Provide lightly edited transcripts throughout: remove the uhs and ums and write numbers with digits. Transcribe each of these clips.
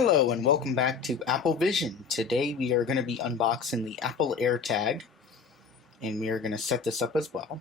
Hello and welcome back to Apple Vision. Today we are going to be unboxing the Apple AirTag, and we are going to set this up as well.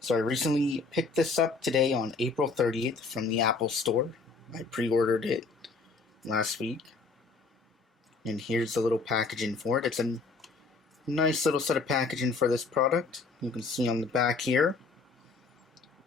So I recently picked this up today on April 30th from the Apple Store. I pre-ordered it last week, and here's the little packaging for it. It's a nice little set of packaging for this product. You can see on the back here,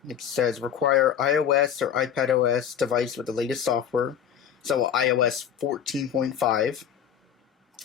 it says require iOS or iPadOS device with the latest software. So iOS 14.5,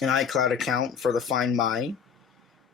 an iCloud account for the Find My.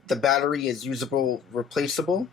The battery is usable, replaceable.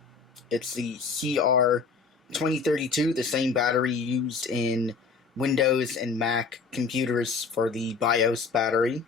It's the CR2032, the same battery used in Windows and Mac computers for the BIOS battery.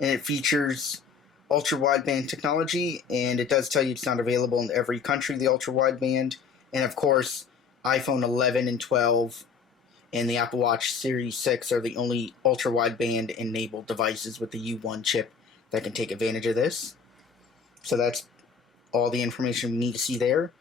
And it features ultra-wideband technology, and it does tell you it's not available in every country, the ultra-wideband. And of course, iPhone 11 and 12 and the Apple Watch Series 6 are the only ultra-wideband enabled devices with the U1 chip that can take advantage of this. So that's all the information we need to see there.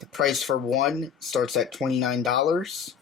The price for one starts at $29.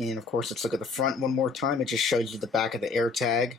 And of course, let's look at the front one more time. It just shows you the back of the AirTag.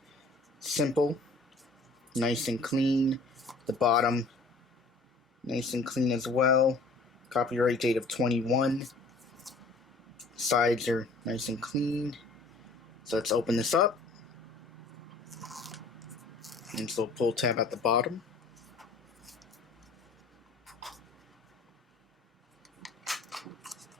Simple, nice and clean. The bottom, nice and clean as well. Copyright date of 21. Sides are nice and clean. So let's open this up. And this little pull tab at the bottom.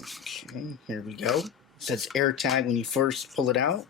Okay, here we go. It says AirTag when you first pull it out.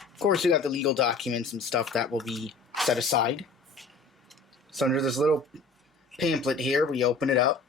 Of course, we got the legal documents and stuff that will be set aside. So under this little pamphlet here, we open it up.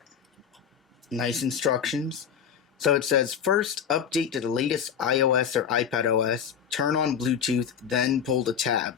Nice instructions. So it says, first, update to the latest iOS or iPadOS, turn on Bluetooth, then pull the tab.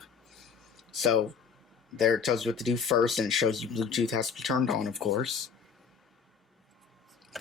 So there it tells you what to do first, and it shows you Bluetooth has to be turned on, of course.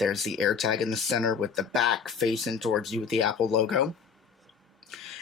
There's the AirTag in the center with the back facing towards you with the Apple logo.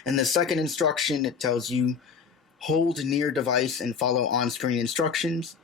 And the second instruction, it tells you hold near device and follow on-screen instructions.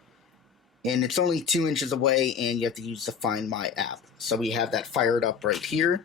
And it's only 2 inches away, and you have to use the Find My app. So we have that fired up right here.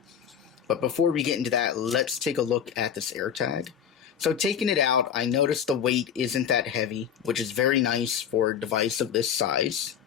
But before we get into that, let's take a look at this AirTag. So taking it out, I noticed the weight isn't that heavy, which is very nice for a device of this size.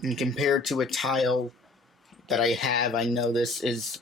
And compared to a Tile that I have, I know this is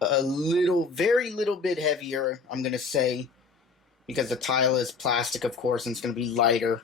a very little bit heavier, I'm going to say, because the Tile is plastic, of course, and it's going to be lighter.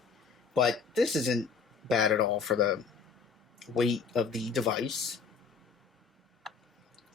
But this isn't bad at all for the weight of the device.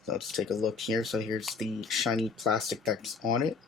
So let's take a look here. So here's the shiny plastic that's on it.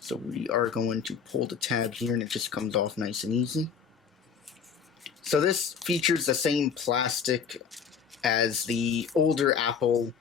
So we are going to pull the tab here, and it just comes off nice and easy. So this features the same plastic as the older Apple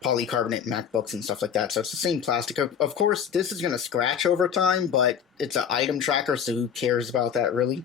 polycarbonate MacBooks and stuff like that. So it's the same plastic. Of course, this is going to scratch over time, but it's an item tracker, so who cares about that, really?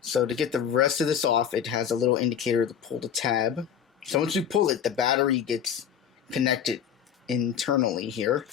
So to get the rest of this off, it has a little indicator to pull the tab. So once you pull it, the battery gets connected internally here.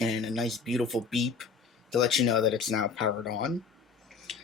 And a nice, beautiful beep to let you know that it's now powered on.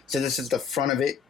So this is the front of it.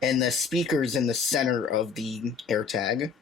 And the speaker's in the center of the AirTag.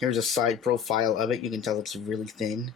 Here's a side profile of it. You can tell it's really thin.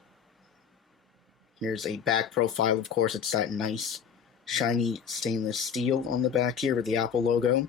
Here's a back profile. Of course, it's that nice, shiny stainless steel on the back here with the Apple logo.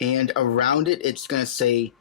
And around it, it's going to say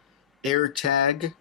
AirTag.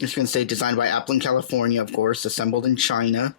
It's going to say designed by Apple in California, of course, assembled in China.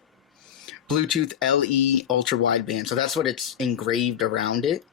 Bluetooth LE ultra wideband. So that's what it's engraved around it.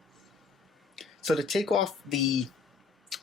So to take off the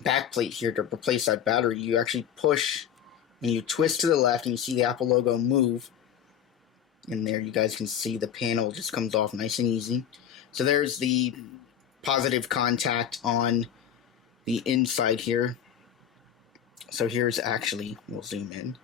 back plate here to replace that battery, you actually push and you twist to the left, and you see the Apple logo move. And there you guys can see the panel just comes off nice and easy. So there's the positive contact on the inside here. So here's actually, we'll zoom in.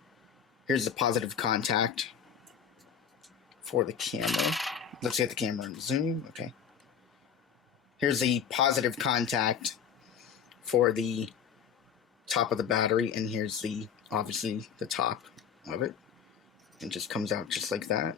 Here's the positive contact for the camera. Let's get the camera and zoom. Okay. Here's the positive contact for the top of the battery, and here's obviously the top of it. It just comes out just like that.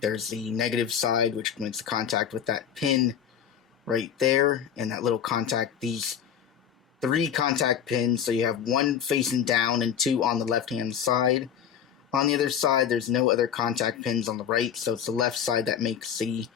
There's the negative side, which makes the contact with that pin right there, and that little contact. These 3 contact pins, so you have 1 facing down and 2 on the left-hand side. On the other side, there's no other contact pins on the right, so it's the left side that makes the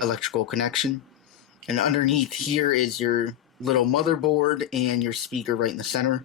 electrical connection. And underneath here is your little motherboard and your speaker right in the center.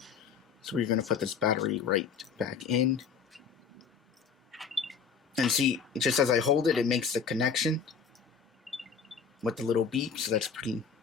So we're going to put this battery right back in. And see, just as I hold it, it makes the connection with the little beep, so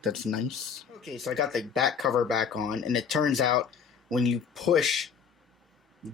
that's nice. Okay, so I got the back cover back on, and it turns out when you push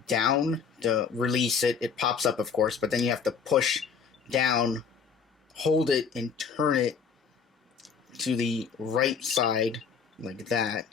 down to release it, it pops up, of course, but then you have to push down, hold it, and turn it to the right side, like that,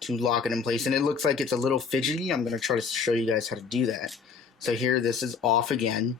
to lock it in place. And it looks like it's a little fidgety. I'm going to try to show you guys how to do that. So here, this is off again.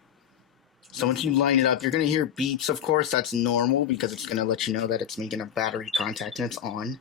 So once you line it up, you're going to hear beeps, of course. That's normal because it's going to let you know that it's making a battery contact and it's on.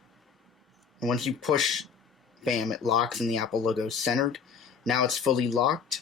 And once you push, bam, it locks and the Apple logo is centered. Now it's fully locked.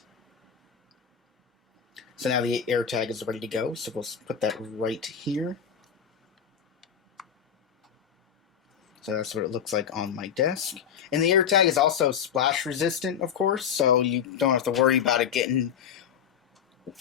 So now the AirTag is ready to go. So we'll put that right here. So that's what it looks like on my desk. And the AirTag is also splash resistant, of course, so you don't have to worry about it getting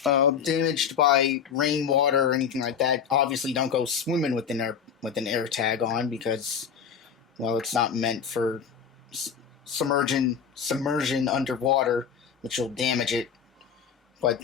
damaged by rainwater or anything like that. Obviously, don't go swimming with an AirTag on because, well, it's not meant for submersion underwater, which will damage it. But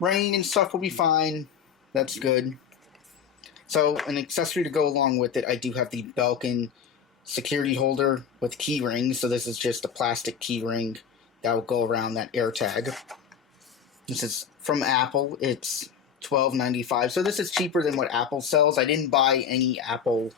rain and stuff will be fine. That's good. So, an accessory to go along with it, I do have the Belkin security holder with key rings. So this is just a plastic key ring that will go around that AirTag. This is from Apple. It's $12.95. So this is cheaper than what Apple sells. I didn't buy any Apple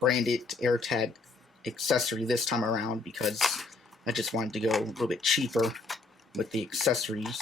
branded AirTag accessory this time around because I just wanted to go a little bit cheaper with the accessories.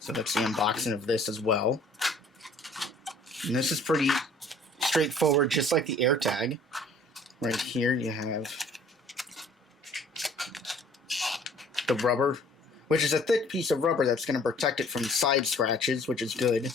So that's the unboxing of this as well. And this is pretty straightforward, just like the AirTag. Right here you have the rubber, which is a thick piece of rubber that's going to protect it from side scratches, which is good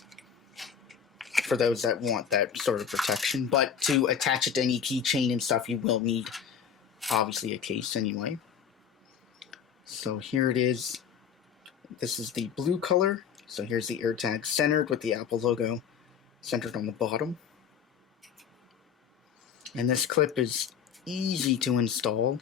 for those that want that sort of protection. But to attach it to any keychain and stuff, you will need, obviously, a case anyway. So here it is. This is the blue color. So here's the AirTag centered with the Apple logo centered on the bottom. And this clip is easy to install.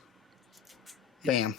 Bam.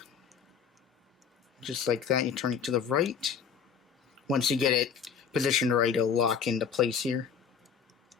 Just like that, you turn it to the right. Once you get it positioned right, it'll lock into place here.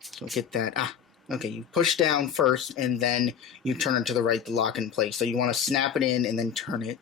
So get that. Okay, you push down first, and then you turn it to the right to lock in place. So you want to snap it in and then turn it.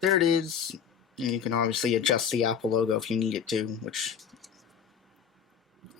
There it is. And you can obviously adjust the Apple logo if you need it to, which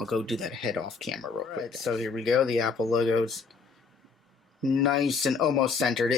I'll go do that head off camera real quick. Right, so here we go. The Apple logo's nice and almost centered.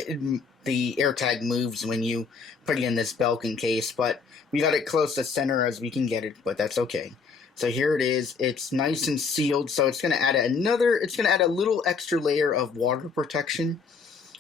The AirTag moves when you put it in this Belkin case, but we got it close to center as we can get it, but that's okay. So here it is. It's nice and sealed, so it's going to add a little extra layer of water protection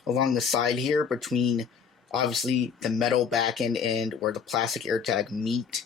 along the side here between, obviously, the metal back end and where the plastic AirTag meet,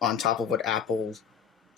on top of what Apple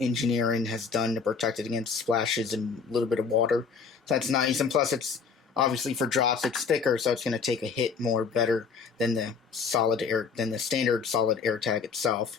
engineering has done to protect it against splashes and a little bit of water. So that's nice, and plus it's obviously for drops it's thicker, so it's going to take a hit more better than the standard solid AirTag itself.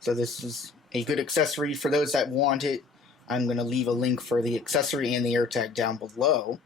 So this is a good accessory for those that want it. I'm going to leave a link for the accessory and the AirTag down below.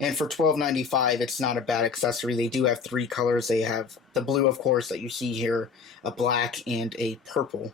And for $12.95, it's not a bad accessory. They do have 3 colors. They have the blue, of course, that you see here, a black, and a purple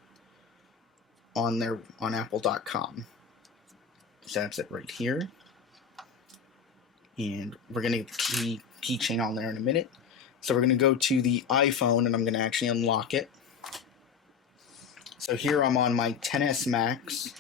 on Apple.com. So that's it right here. And we're going to get the keychain on there in a minute. So we're going to go to the iPhone, and I'm going to actually unlock it. So here I'm on my XS Max.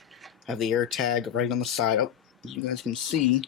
I have the AirTag right on the side. Oh, as you guys can see,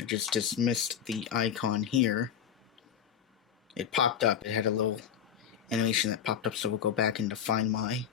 I just dismissed the icon here. It popped up. It had a little animation that popped up, so we'll go back into Find My.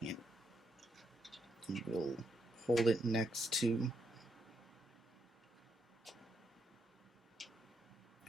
And we'll hold it next to...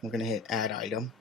We're going to hit Add Item.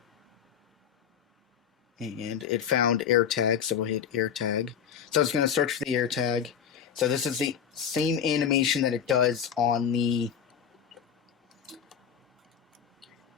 And it found AirTag, so we'll hit AirTag. So it's going to search for the AirTag. So this is the same animation that it does on the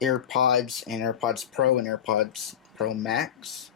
AirPods and AirPods Pro and AirPods Pro Max.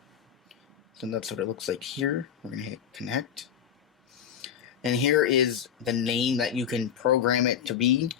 So that's what it looks like here. We're going to hit connect. And here is the name that you can program it to be.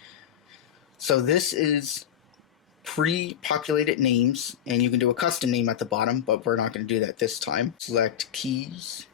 So this is pre-populated names, and you can do a custom name at the bottom, but we're not going to do that this time. Select keys.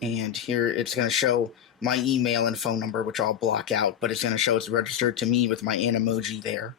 And here it's going to show my email and phone number, which I'll block out, but it's going to show it's registered to me with my Animoji there.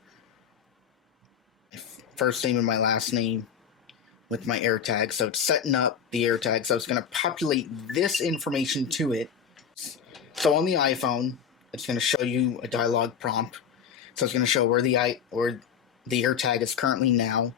First name and my last name with my AirTag. So it's setting up the AirTag. So it's going to populate this information to it. So on the iPhone, it's going to show you a dialog prompt. So it's going to show where the AirTag is currently now.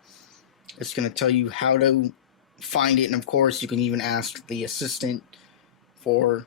It's going to tell you how to find it, and of course you can even ask the assistant for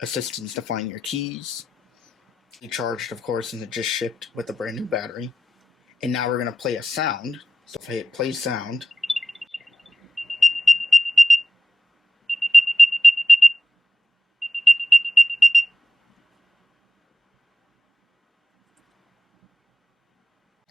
assistance to find your keys. You charged, of course, and it just shipped with a brand new battery. And now we're going to play a sound. So if I hit play sound,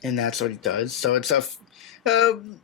and that's what it does. So it's a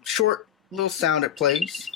short little sound it plays.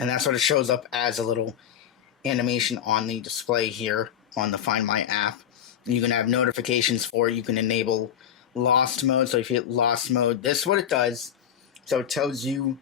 And that's what it shows up as a little animation on the display here on the Find My app. You can have notifications for it. You can enable lost mode. So if you hit lost mode, this is what it does. So it tells you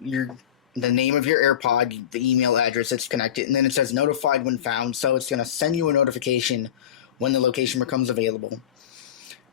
the name of your AirPod, the email address it's connected, and then it says notified when found. So it's going to send you a notification when the location becomes available.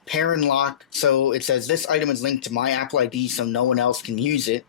Pair and lock. So it says this item is linked to my Apple ID so no one else can use it.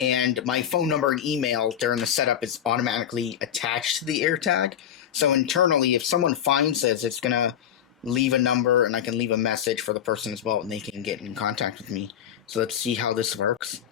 And my phone number and email during the setup is automatically attached to the AirTag. So internally, if someone finds this, it's going to leave a number, and I can leave a message for the person as well, and they can get in contact with me. So let's see how this works.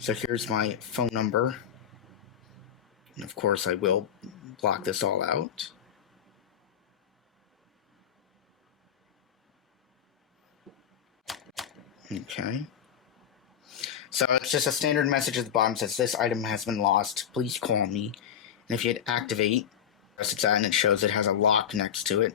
So here's my phone number. And of course, I will block this all out. Okay. So it's just a standard message at the bottom that says, this item has been lost, please call me. And if you hit activate, press it's at, and it shows it has a lock next to it.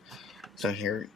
So here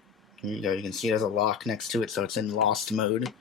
you go, you can see it has a lock next to it, so it's in lost mode.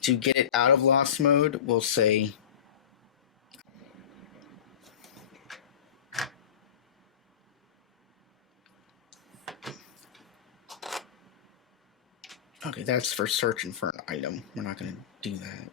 To get it out of lost mode, we'll say okay, that's for searching for an item. We're not going to do that.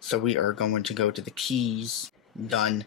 So we are going to go to the keys, done.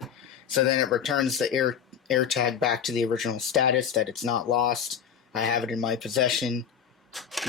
So then it returns the AirTag back to the original status, that it's not lost. I have it in my possession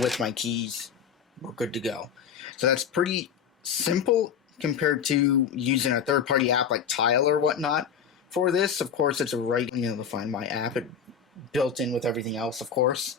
with my keys. We're good to go. So that's pretty simple compared to using a third-party app like Tile or whatnot. For this, of course, it's to Find My app. It built in with everything else, of course.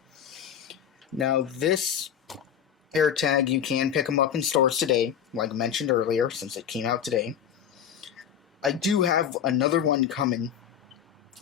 Now this AirTag, you can pick them up in stores today, like I mentioned earlier, since it came out today. I do have another one coming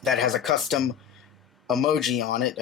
that has a custom emoji on it.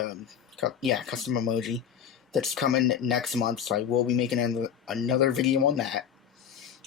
Custom emoji that's coming next month, so I will be making another video on that.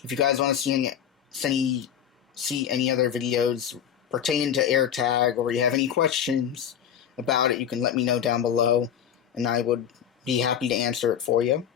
If you guys want to see any other videos pertaining to AirTag, or you have any questions about it, you can let me know down below, and I would be happy to answer it for you.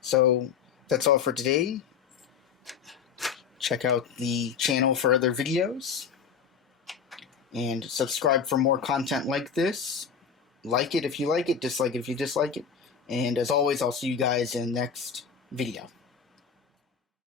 So that's all for today. Check out the channel for other videos, and subscribe for more content like this. Like it if you like it, dislike it if you dislike it. And as always, I'll see you guys in the next video.